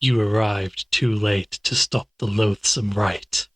You arrived too late to stop the loathsome rite,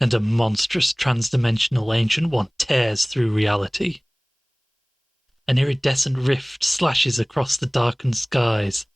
and a monstrous transdimensional ancient one tears through reality. An iridescent rift slashes across the darkened skies,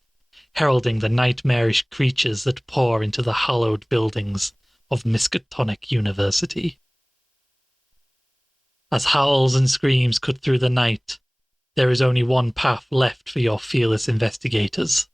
heralding the nightmarish creatures that pour into the hallowed buildings of Miskatonic University. As howls and screams cut through the night, there is only one path left for your fearless investigators.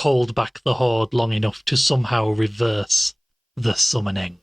Hold back the horde long enough to somehow reverse the summoning.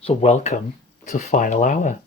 So welcome to Final Hour.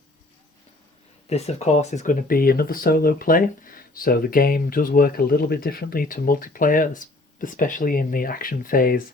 This, of course, is going to be another solo play, so the game does work a little bit differently to multiplayer, especially in the action phase,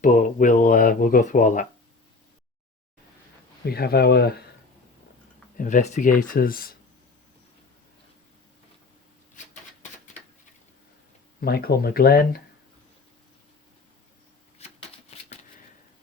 but we'll go through all that. We have our investigators, Michael McGlenn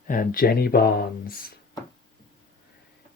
and Jenny Barnes,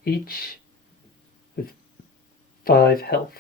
each with 5 health.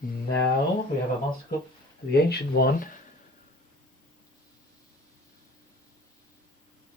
Now we have a monster club. The ancient one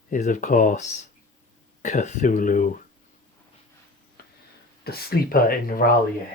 is, of course, Cthulhu, the sleeper in Raleigh.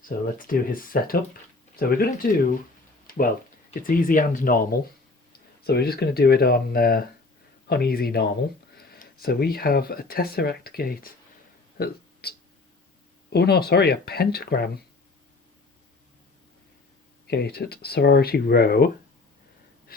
So let's do his setup. So we're going to do, well, it's easy and normal. So we're just going to do it on easy normal. So we have a tesseract gate at, a pentagram gate at Sorority Row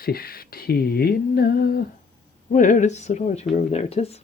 15. Where is Sorority Row? There it is.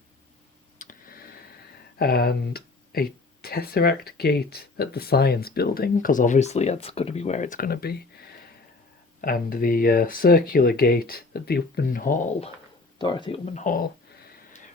And a tesseract gate at the science building, because obviously that's going to be where it's going to be. And the circular gate at the Upman Hall, Dorothy Upman Hall.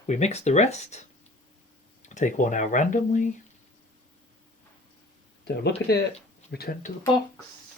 We mix the rest, take one out randomly, don't look at it, return to the box,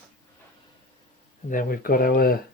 and then we've got our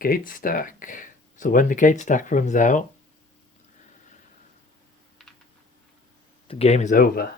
gate stack. So when the gate stack runs out, the game is over.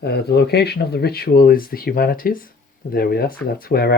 The location of the ritual is the humanities. There we are, so that's where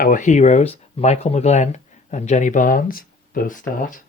our heroes, Michael McGlenn and Jenny Barnes, both start.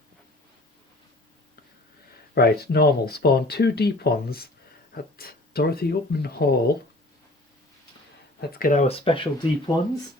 Right, normal. Spawn 2 deep ones at Dorothy Upman Hall. Let's get our special deep ones.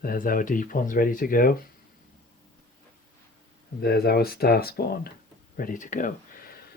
There's our deep ones ready to go. And there's our star spawn ready to go.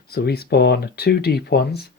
So we spawn 2 deep ones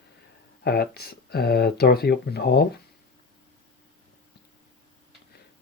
at Dorothy Upman Hall.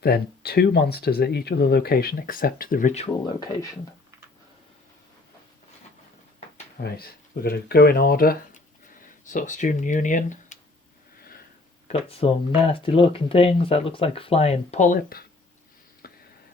Then 2 monsters at each other location except the ritual location. Right, we're going to go in order. So Student Union. Got some nasty looking things. That looks like a flying polyp.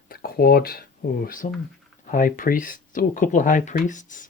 The quad. Oh, some high priests. Oh, a couple of high priests.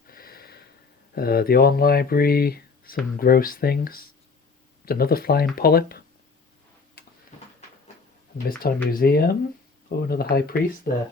The Orn Library. Some gross things. Another flying polyp. Mistown Museum. Oh, another high priest there.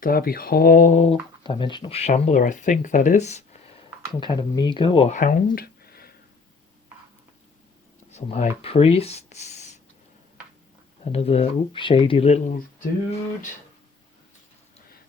Derby Hall. Dimensional Shambler, I think that is. Some kind of Migo or Hound. Some high priests. Another shady little dude.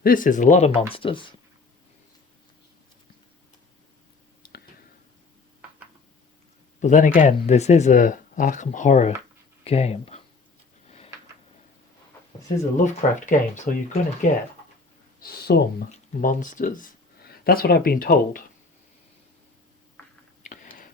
This is a lot of monsters. But then again, this is a Arkham Horror game. This is a Lovecraft game, so you're going to get some monsters. That's what I've been told.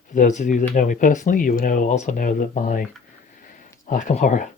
For those of you that know me personally, you also know that my Arkham Horror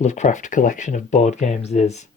Lovecraft collection of board games is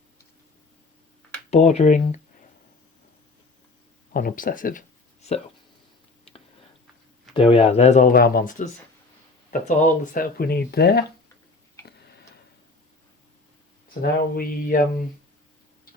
bordering on obsessive. So, there we are. There's all of our monsters. That's all the setup we need there. So now we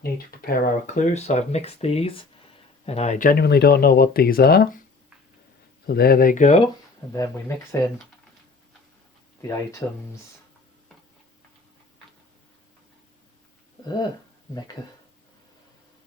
need to prepare our clues. So I've mixed these, and I genuinely don't know what these are. So there they go. And then we mix in the items. Make a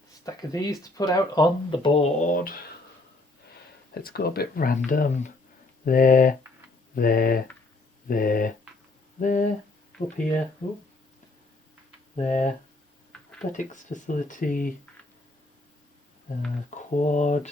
stack of these to put out on the board. Let's go a bit random. There, there, there, there, up here, oh, there, athletics facility, quad,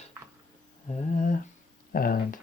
and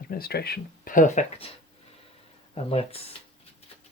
administration. Perfect. And let's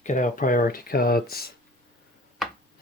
get our priority cards.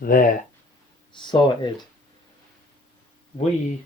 There. Sorted. We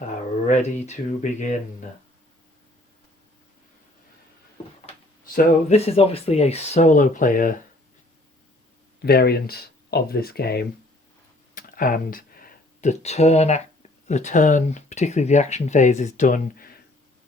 are ready to begin. So this is obviously a solo player variant of this game, and the turn, particularly the action phase, is done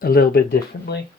a little bit differently.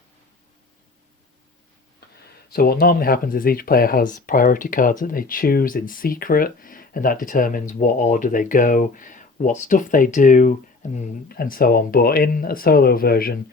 So what normally happens is each player has priority cards that they choose in secret, and that determines what order they go, what stuff they do, and so on. But in a solo version,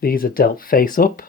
these are dealt face up,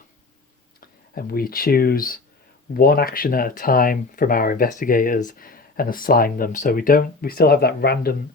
and we choose one action at a time from our investigators and assign them. So we still have that random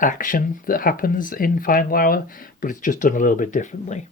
action that happens in Final Hour, but it's just done a little bit differently.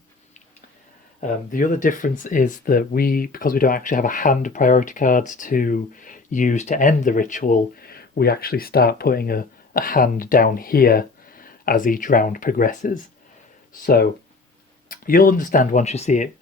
The other difference is that because we don't actually have a hand of priority cards to use to end the ritual, we actually start putting a hand down here as each round progresses. So you'll understand once you see it.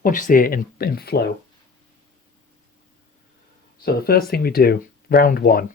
In flow. So the first thing we do, round 1,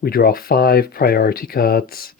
we draw 5 priority cards,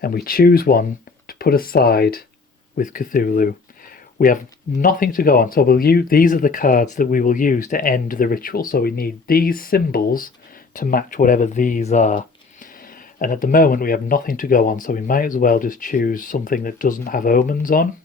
and we choose one to put aside with Cthulhu. We have nothing to go on, so these are the cards that we will use to end the ritual. So we need these symbols to match whatever these are. And at the moment we have nothing to go on, so we might as well just choose something that doesn't have omens on,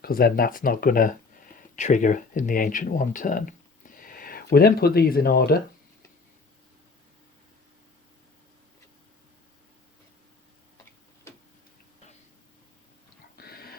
because then that's not going to trigger in the Ancient One turn. We then put these in order.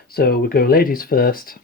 So we go ladies first.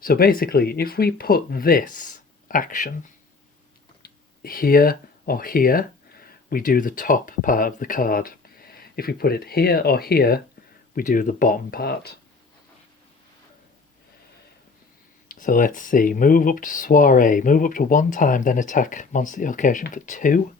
So basically, if we put this action here or here, we do the top part of the card. If we put it here or here, we do the bottom part. So let's see, move up to Soiree, move up to 1 time, then attack monster location for 2,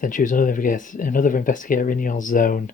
then choose another investigator in your zone.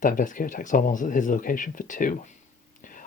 That investigator attacks all monsters at his location for 2.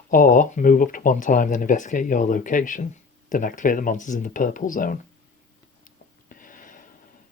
Or move up to 1 time, then investigate your location, then activate the monsters in the purple zone.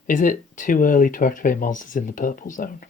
Is it too early to activate monsters in the purple zone?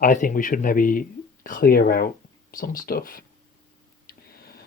I think we should maybe clear out some stuff.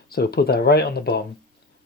So put that right on the bottom,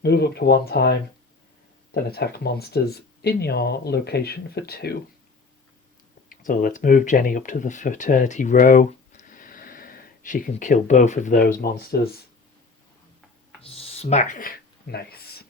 move up to 1 time, then attack monsters in your location for 2. So let's move Jenny up to the fraternity row. She can kill both of those monsters. Smack! Nice.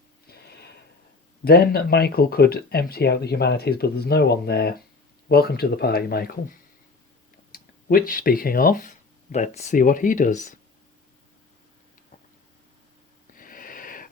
Then Michael could empty out the humanities, but there's no one there. Welcome to the party, Michael. Which, speaking of, let's see what he does.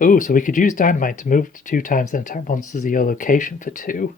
Oh, so we could use dynamite to move to 2 times and attack monsters at your location for 2.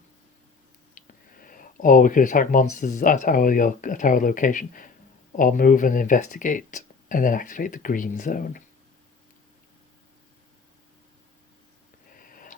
Or we could attack monsters at our location. Or move and investigate, and then activate the green zone.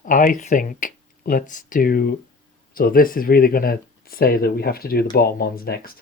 I think let's do... So this is really going to say that we have to do the bottom ones next.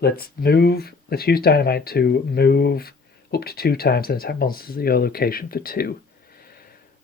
Let's use dynamite to move up to 2 times and attack monsters at your location for 2.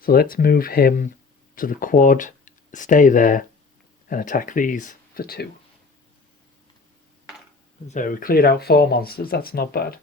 So let's move him to the quad, stay there, and attack these for 2. So we cleared out 4 monsters, that's not bad.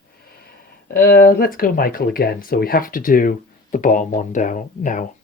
Let's go Michael again, so we have to do the bottom one down now.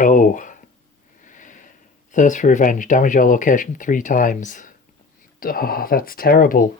Oh. Thirst for revenge, damage your location 3 times. Oh, that's terrible.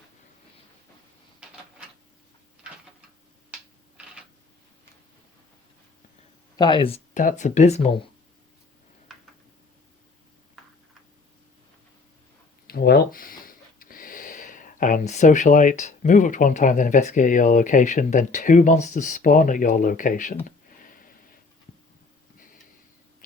That's abysmal. Well, And Socialite, move up to one time, then investigate your location, then 2 monsters spawn at your location.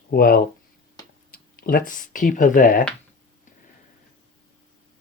Well, let's keep her there.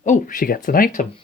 Oh, she gets an item.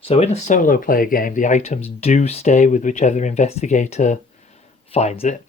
So in a solo player game, the items do stay with whichever investigator finds it.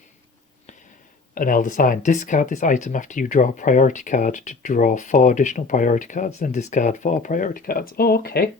An elder sign. Discard this item after you draw a priority card to draw 4 additional priority cards, then discard 4 priority cards. Oh, okay.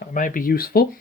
That might be useful.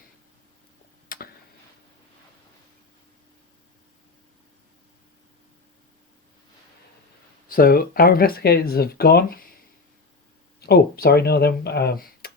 So our investigators have gone. Oh, sorry, no,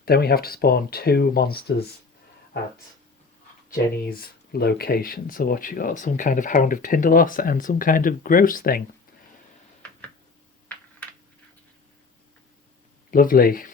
then we have to spawn 2 monsters at Jenny's location. So what you got? Some kind of Hound of Tindalos and some kind of gross thing. Lovely.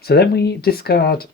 So then we discard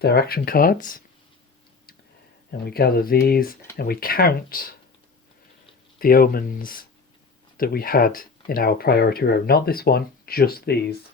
their action cards. And we gather these and we count the omens that we had in our priority row. Not this one, just these.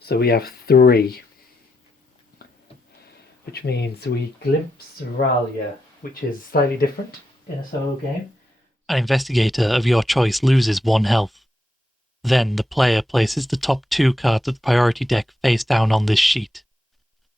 So we have 3. Which means we glimpse Ralia, which is slightly different in a solo game. An investigator of your choice loses 1 health. Then the player places the top 2 cards of the priority deck face down on this sheet.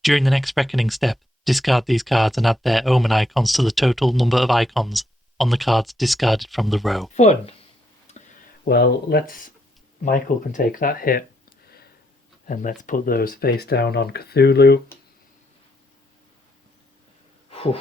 During the next reckoning step, discard these cards and add their omen icons to the total number of icons on the cards discarded from the row. Fun. Well, Michael can take that hit. And let's put those face down on Cthulhu. Whew.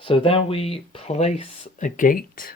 So then we place a gate,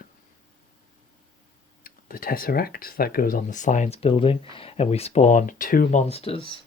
the Tesseract, that goes on the science building, and we spawn 2 monsters.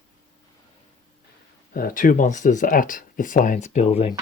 2 monsters at the science building.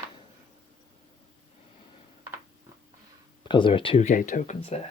Because there are 2 gate tokens there.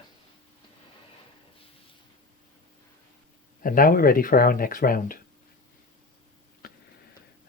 And now we're ready for our next round.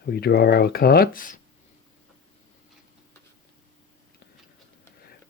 We draw our cards.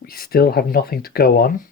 We still have nothing to go on.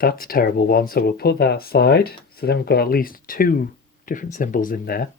That's a terrible one, so we'll put that aside. So then we've got at least 2 different symbols in there.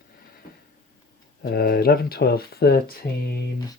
11, 12, 13,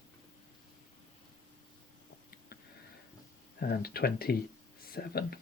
and 27.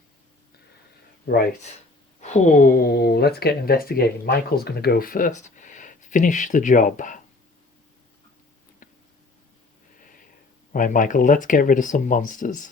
Right. Ooh, let's get investigating. Michael's going to go first. Finish the job. Right, Michael, let's get rid of some monsters.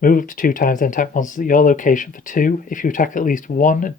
Move up to 2 times, then attack monsters at your location for 2. If you attack at least 1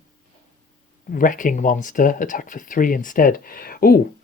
wrecking monster, attack for 3 instead. Ooh!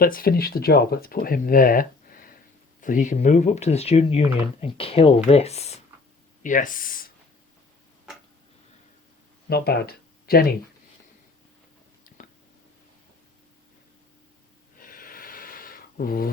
Let's finish the job. Let's put him there. So he can move up to the Student Union and kill this. Yes! Not bad. Jenny.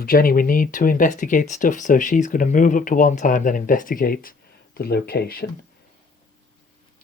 Jenny, we need to investigate stuff, so she's going to move up to 1 time, then investigate the location.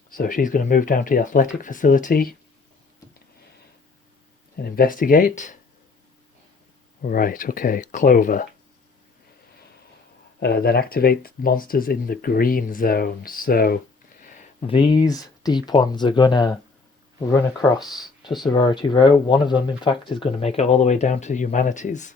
So she's going to move down to the athletic facility and investigate. Right, okay, Clover. Then activate monsters in the green zone. So these deep ones are going to run across to Sorority Row. One of them, in fact, is going to make it all the way down to Humanities.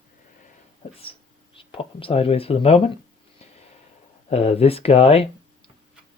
Let's just pop them sideways for the moment. This guy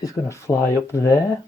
is going to fly up there.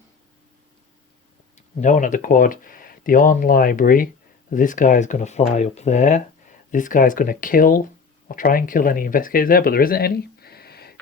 No one at the quad. The On Library. This guy is going to fly up there. This guy's going to kill, or try and kill any investigators there, but there isn't any.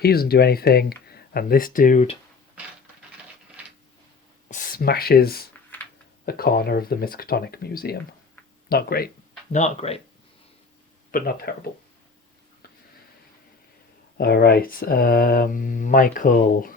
He doesn't do anything. And this dude smashes a corner of the Miskatonic Museum. Not great. Not great. But not terrible. Alright, Michael.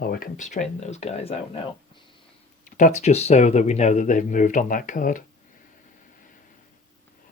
Oh, I can straighten those guys out now. That's just so that we know that they've moved on that card.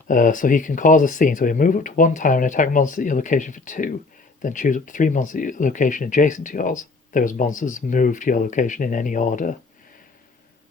So he can cause a scene. So he move up to 1 time and attack monsters at your location for 2. Then choose up to 3 monsters at your location adjacent to yours. Those monsters move to your location in any order.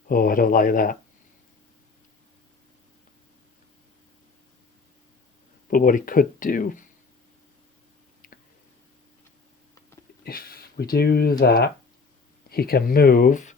Oh, I don't like that. what he could do, if we do that, he can move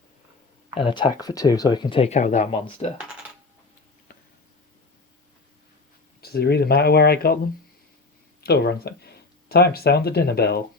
and attack for 2, so he can take out that monster. Does it really matter where I got them? Oh, wrong thing. Time to sound the dinner bell.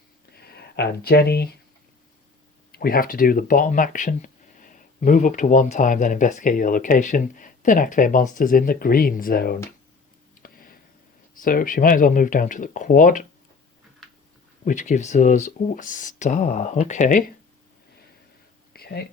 And Jenny, we have to do the bottom action. Move up to 1 time, then investigate your location, then activate monsters in the green zone. So she might as well move down to the quad, which gives us a star. Okay,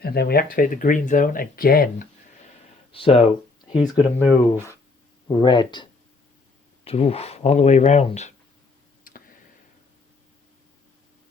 and then we activate the green zone again. So he's going to move red all the way around.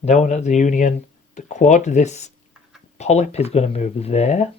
No one at the Union. The quad, this polyp is going to move there.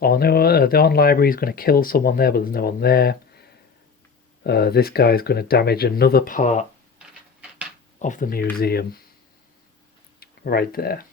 Oh no, the on library is going to kill someone there, but there's no one there. This guy is going to damage another part of the museum. Right there.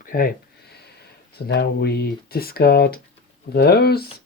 Okay, so now we discard those.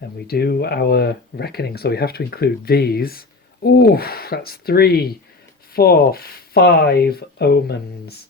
And we do our reckoning, so we have to include these. Oh, that's 3, 4, 5 omens.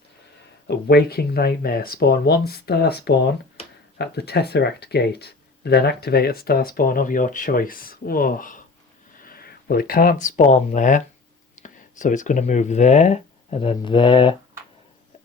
A waking nightmare. Spawn 1 star spawn at the Tesseract gate. Then activate a star spawn of your choice. Oh. Well, it can't spawn there. So it's going to move there, and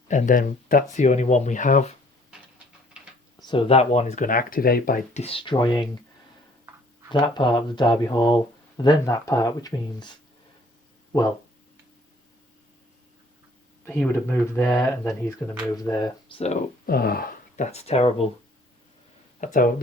then that's the only one we have. So that one is going to activate by destroying that part of the Derby Hall, then that part, which means, well, he would have moved there, and then he's going to move there. So, that's terrible. That's how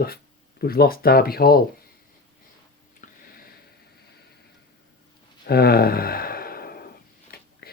we've lost Derby Hall.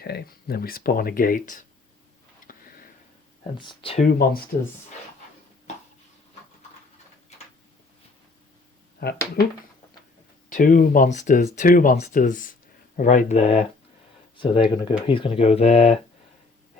Okay, then we spawn a gate. And it's 2 monsters. Two monsters right there. So they're going to go, he's going to go there.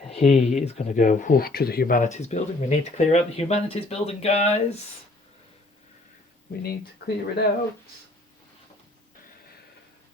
He is going to go to the Humanities building. We need to clear out the Humanities building, guys. We need to clear it out.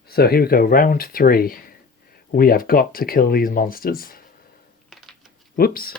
So here we go, round 3. We have got to kill these monsters. Whoops.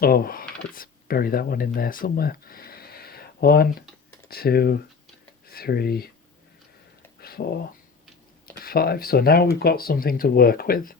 Oh, let's bury that one in there somewhere. 1, 2, 3, 4, 5. So now we've got something to work with.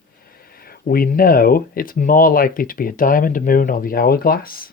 We know it's more likely to be a diamond, a moon, or the hourglass.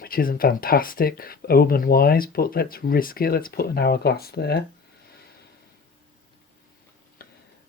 Which isn't fantastic omen-wise, but let's risk it. Let's put an hourglass there.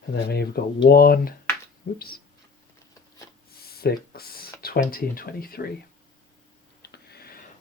And then we've got 1, 6, 20, and 23.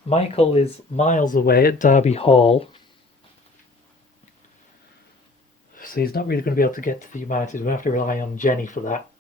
Michael is miles away at Derby Hall. So he's not really going to be able to get to the Humanities. We'll have to rely on Jenny for that.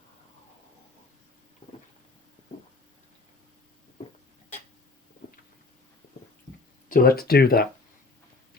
So let's do that.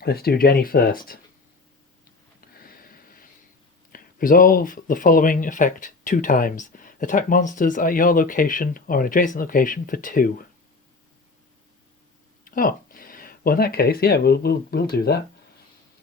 Let's do Jenny first. Resolve the following effect 2 times. Attack monsters at your location or an adjacent location for 2. Oh, well in that case, yeah, we'll do that.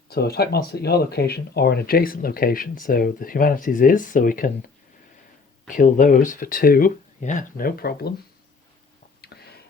So attack monster at your location or an adjacent location. So the Humanities is, so we can kill those for 2. Yeah, no problem.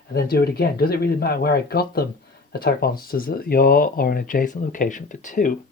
And then do it again. Does it really matter where I got them? Attack monsters at your or an adjacent location for 2.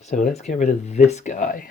So let's get rid of this guy.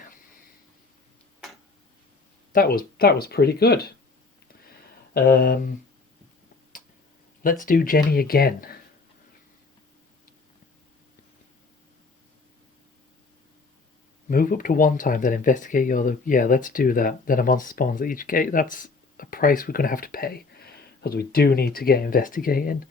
That was pretty good. Let's do Jenny again. Move up to 1 time, then investigate your... Yeah, let's do that. Then a monster spawns at each gate. That's a price we're going to have to pay. Because we do need to get investigating.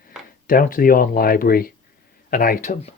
Down to the on library. An item.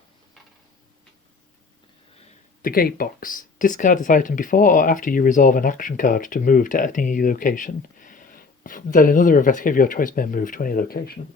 The gate box. Discard this item before or after you resolve an action card to move to any location. Then another investigator of your choice may move to any location.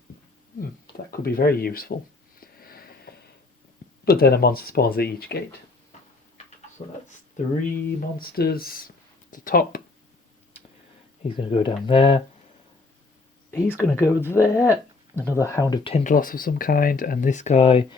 That could be very useful. But then a monster spawns at each gate. So that's 3 monsters. The top. He's going to go down there. He's going to go there. Another Hound of Tindalos of some kind. And this guy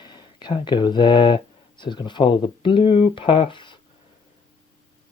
can't go there. So he's going to follow the blue path,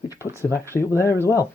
which puts him actually up there as well.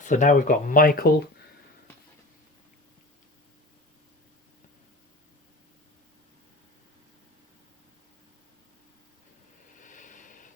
So now we've got Michael.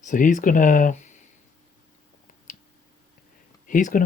So he's gonna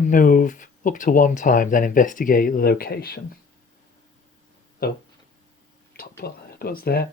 move up to one time, then investigate the location. Oh, top bar goes there.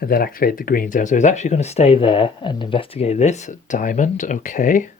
And then activate the green zone. So he's actually going to stay there and investigate this. Diamond, okay.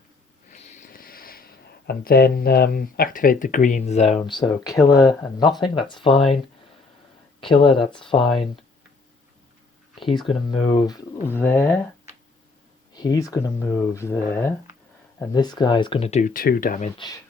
And then activate the green zone. So killer and nothing, that's fine. Killer, that's fine. He's going to move there. He's going to move there. And this guy's going to do 2 damage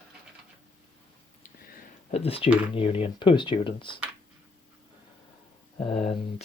at the student union. Poor students. And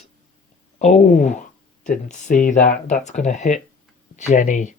oh, didn't see that. That's going to hit Jenny.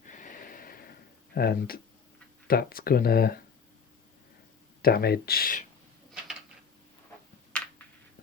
And that's going to damage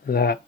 that,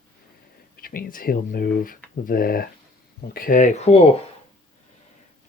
which means he'll move there. Okay, whoa.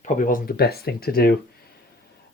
Probably wasn't the best thing to do.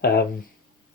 And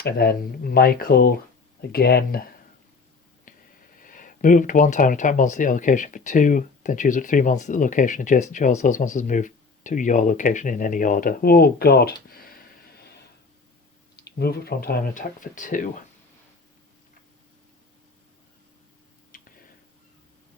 then Michael, again, moved one time and attack monster at your location for 2, then choose up 3 monsters at the location adjacent to yours. Those monsters move to your location in any order. Oh god. Move up one time and attack for 2.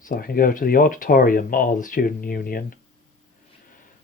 So I can go to the auditorium or the student union.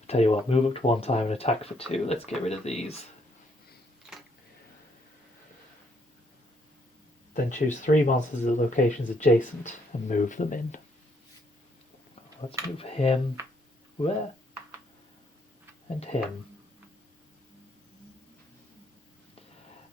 I'll tell you what, move up to one time and attack for 2. Let's get rid of these. Then choose 3 monsters at locations adjacent and move them in. Let's move him. Where? And him.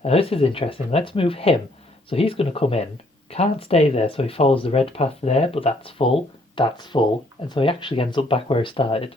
Now this is interesting. Let's move him. So he's going to come in. Can't stay there, so he follows the red path there, but that's full. That's full. And so he actually ends up back where he started.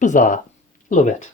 Bizarre. Love it.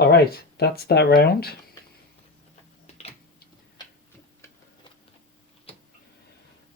Alright, that's that round.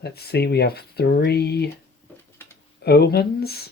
Let's see, we have 3 omens.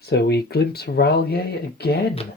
So we glimpse Rallier again.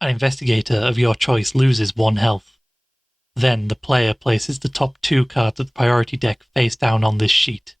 An investigator of your choice loses 1 health. Then the player places the top 2 cards of the priority deck face down on this sheet.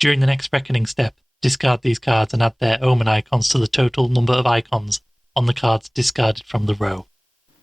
During the next reckoning step, discard these cards and add their omen icons to the total number of icons on the cards discarded from the row.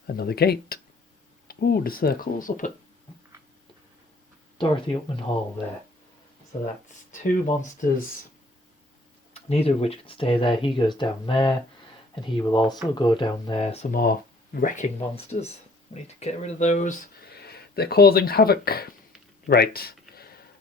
Another gate. Ooh, the circle's up at Dorothy Upman Hall there. So that's 2 monsters, neither of which can stay there. He goes down there, and he will also go down there. Some more wrecking monsters. We need to get rid of those. They're causing havoc. Right.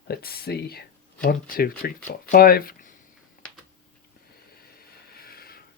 Let's see. 1, 2, 3, 4, 5.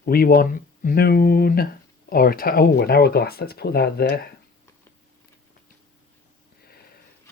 We want moon or oh, an hourglass. Let's put that there.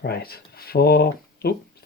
Right. 4,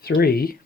3,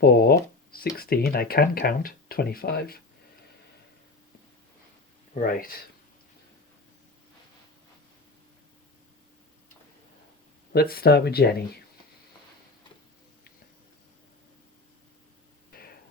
4, 16. I can count. 25. Right. Let's start with Jenny.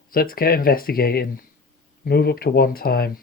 So let's get investigating. Move up to one time.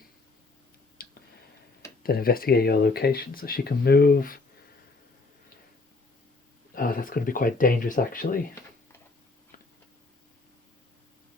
Then investigate your location so she can move. Oh, that's going to be quite dangerous actually.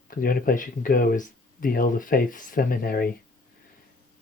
Because the only place you can go is the Elder Faith Seminary.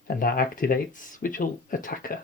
And that activates, which will attack her.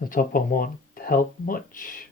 The top one won't help much.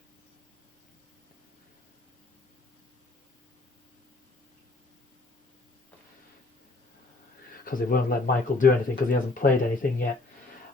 Because it won't let Michael do anything because he hasn't played anything yet.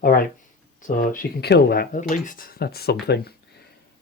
Alright, so she can kill that at least. That's something.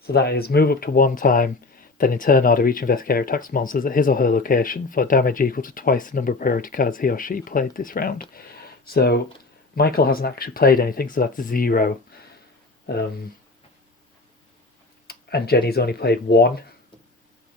So that is move up to one time, then in turn order each investigator attacks monsters at his or her location for damage equal to twice the number of priority cards he or she played this round. So Michael hasn't actually played anything, so that's 0. And Jenny's only played 1,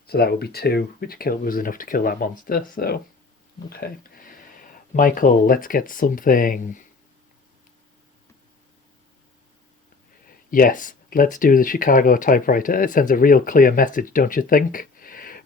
so that would be 2, which was enough to kill that monster. So, okay. Michael, let's get something. Yes, let's do the Chicago typewriter. It sends a real clear message, don't you think?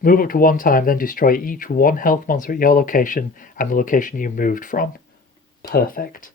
Move up to one time, then destroy each one health monster at your location and the location you moved from. Perfect.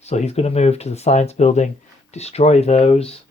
So he's going to move to the science building, destroy those,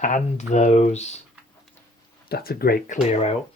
and those. That's a great clear out.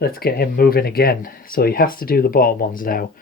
Let's get him moving again. So he has to do the bottom ones now.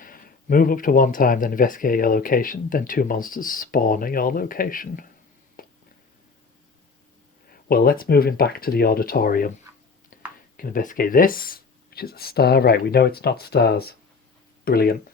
Move up to one time, then investigate your location. Then 2 monsters spawn at your location. Well, let's move him back to the auditorium. You can investigate this, which is a star. Right, we know it's not stars. Brilliant.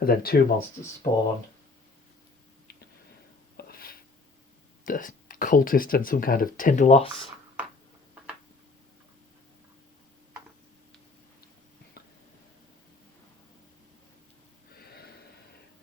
And then 2 monsters spawn. The cultist and some kind of Tinderloss.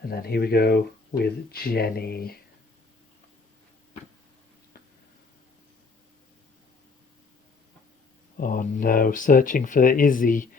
And then here we go with Jenny. Oh no, searching for Izzy.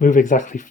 Move exactly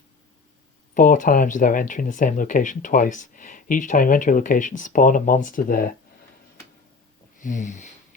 4 times without entering the same location twice. Each time you enter a location, spawn a monster there.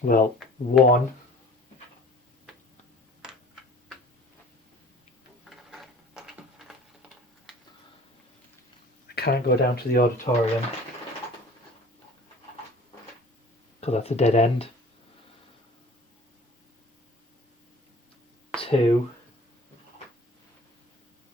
Well, 1. I can't go down to the auditorium because that's a dead end. 2.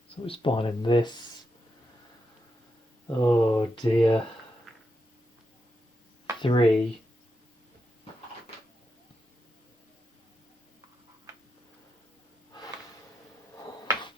So we spawn in this. Oh dear. 3.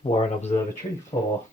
Warren Observatory. 4.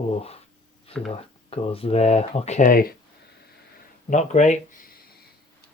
Oh, so that goes there. Okay. Not great,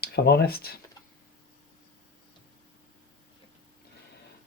if I'm honest.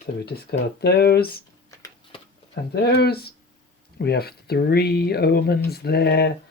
So we discard those and those. We have 3 omens there,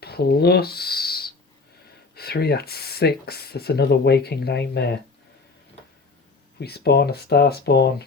plus 3, that's 6. That's another waking nightmare. We spawn a star spawn.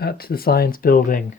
Add to the science building.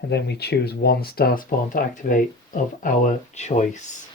And then we choose 1 star spawn to activate of our choice.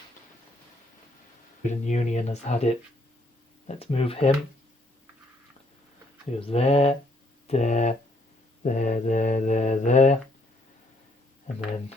Student Union has had it. Let's move him. He goes there, there, there. And then,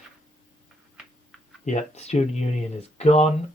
yep, Student Union is gone.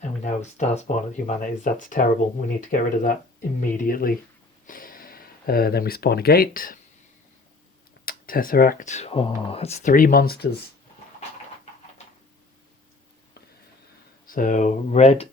And we now have Star Spawn at Humanities. That's terrible. We need to get rid of that immediately. Then we spawn a gate. Tesseract. Oh, that's 3 monsters. So red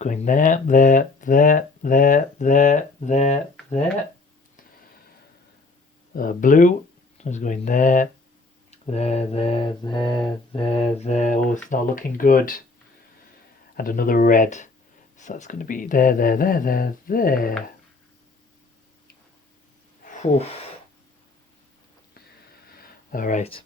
going there, there, there, there, there, there, there. Blue is going there, there, there, there, there, there. Oh, it's not looking good. And another red. So that's going to be there, there, there, there, there. Oof. All right.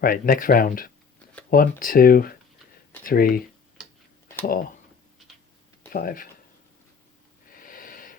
Right, next round. 1, 2, 3, 4, 5.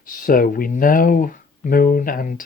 So we know Moon and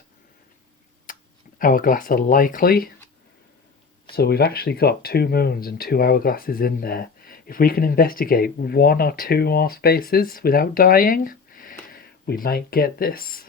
Hourglass are likely. So we've actually got 2 moons and 2 hourglasses in there. If we can investigate 1 or 2 more spaces without dying, we might get this.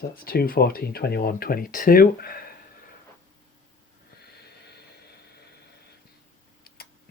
So that's 2, 14, 21, 22.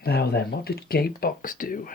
Now then, what did Gatebox do?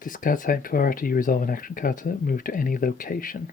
Discard site priority, you resolve an action card to move to any location.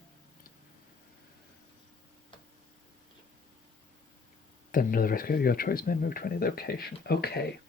Then another rescue of your choice may move to any location. Okay.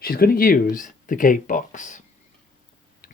She's going to use the Gatebox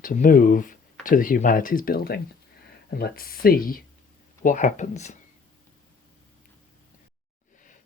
to move to the Humanities building. And let's see what happens.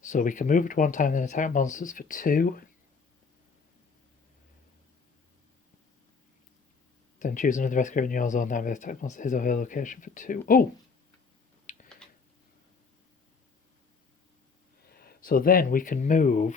So we can move at 1 time and attack monsters for 2. Then choose another rescuer in your zone that will attack monster his or her location for 2. Oh! So then we can move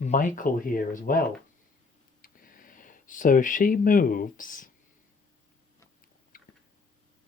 Michael here as well. So if she moves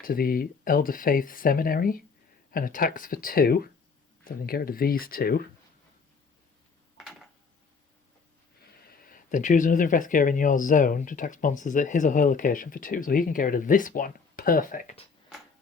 to the Elder Faith Seminary and attacks for 2. So we can get rid of these 2. Then choose another investigator in your zone to attack monsters at his or her location for 2. So he can get rid of this one. Perfect.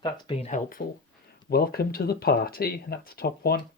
That's been helpful. Welcome to the party. And that's the top one.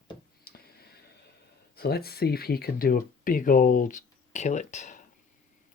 So let's see if he can do a big old kill it.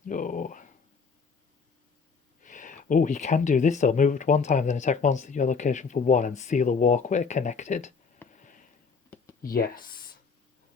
Oh, he can do this though. Move it 1 time, then attack monster at your location for 1 and seal a walkway connected. Yes.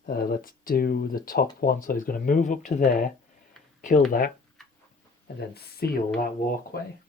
Let's do the top one. So he's going to move up to there, kill that, and then seal that walkway.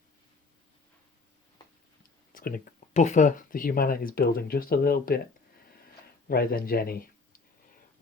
It's going to buffer the humanities building just a little bit. Right then, Jenny.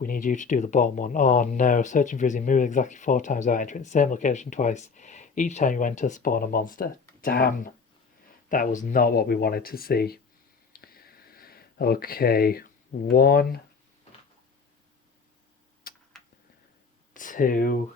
We need you to do the bottom one. Oh no, searching for Izzy, move exactly 4 times without entering the same location twice. Each time you enter, spawn a monster. Damn. That was not what we wanted to see. Okay. 1, 2.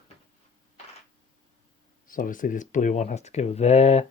So obviously this blue one has to go there.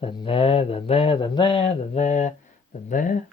Then there, then there, then there, then there, then there.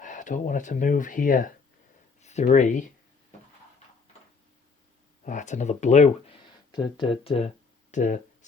I don't want it to move here. 3. Oh, that's another blue. So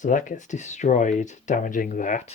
that gets destroyed, damaging that.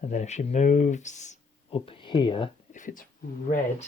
And then if she moves up here, if it's red,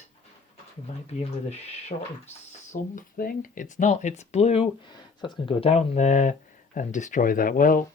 we might be in with a shot of something. It's not, it's blue. So that's going to go down there and destroy that. Well,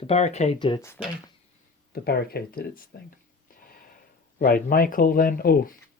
the barricade did its thing. Right, Michael then.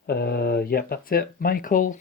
Yep, that's it. Michael,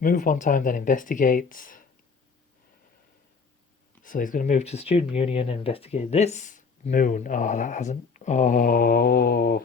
move 1 time, then investigate. So he's going to move to Student Union and investigate this. Moon. Oh, that hasn't. Oh.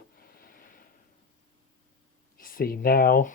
You see now.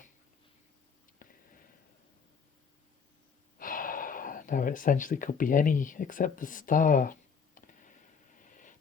Now it essentially could be any except the star.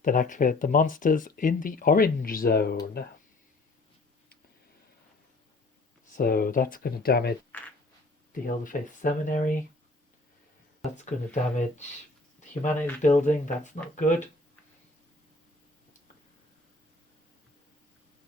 Then activate the monsters in the orange zone. So that's going to damage the Elder Faith Seminary. That's going to damage the Humanities Building. That's not good.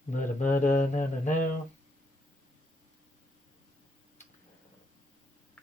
Murder, no.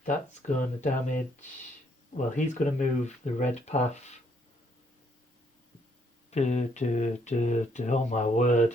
That's going to damage... Well, he's going to move the red path. Oh my word.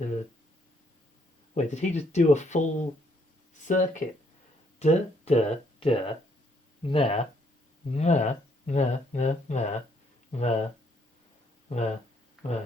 Wait, did he just do a full circuit? Nah.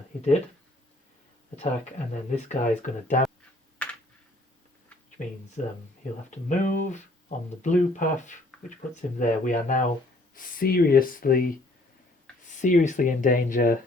He did. Attack, and then this guy's going to damage. Which means he'll have to move on the blue path, which puts him there. We are now seriously in danger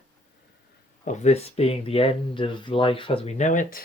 of this being the end of life as we know it.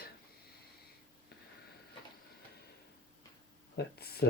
Let's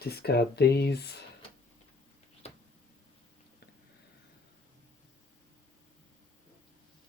discard these.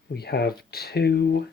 We have 2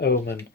Omen.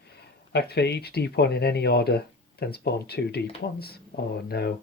Activate each deep one in any order, then spawn 2 deep ones. Oh no.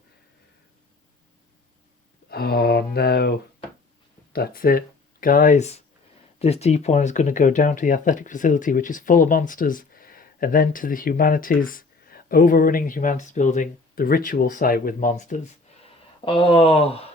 Oh no. That's it. Guys, this deep one is going to go down to the athletic facility, which is full of monsters, and then to the humanities, overrunning the humanities building, the ritual site with monsters. Oh.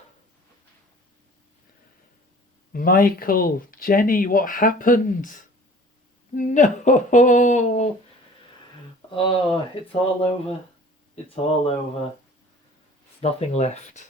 Michael, Jenny, what happened? No! Oh, it's all over. It's all over. There's nothing left.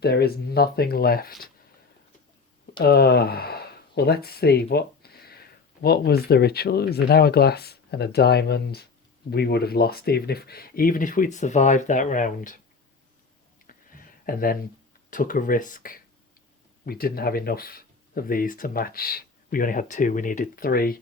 There is nothing left. Well, let's see. What was the ritual? It was an hourglass and a diamond. We would have lost even if we'd survived that round. And then took a risk. We didn't have enough of these to match. We only had 2. We needed 3.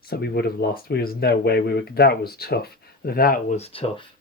So we would have lost. There was no way we were... That was tough. That was tough.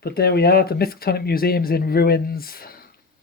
But there we are. The Miskatonic Museum's in ruins.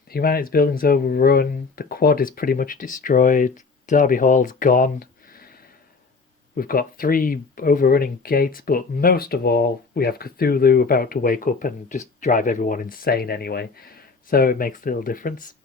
The Humanities Building's overrun. The quad is pretty much destroyed. Derby Hall's gone. We've got 3 overrunning gates, but most of all, we have Cthulhu about to wake up and just drive everyone insane anyway. So it makes a little difference.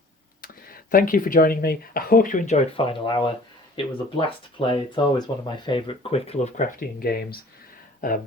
Thank you for joining me. I hope you enjoyed Final Hour. It was a blast to play. It's always one of my favourite quick Lovecraftian games.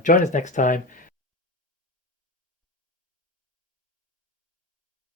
Join us next time.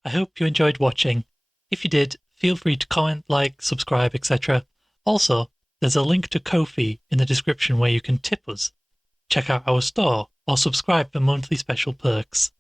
I hope you enjoyed watching. If you did, feel free to comment, like, subscribe, etc. Also, there's a link to Ko-fi in the description where you can tip us. Check out our store or subscribe for monthly special perks.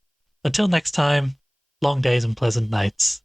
Until next time, long days and pleasant nights.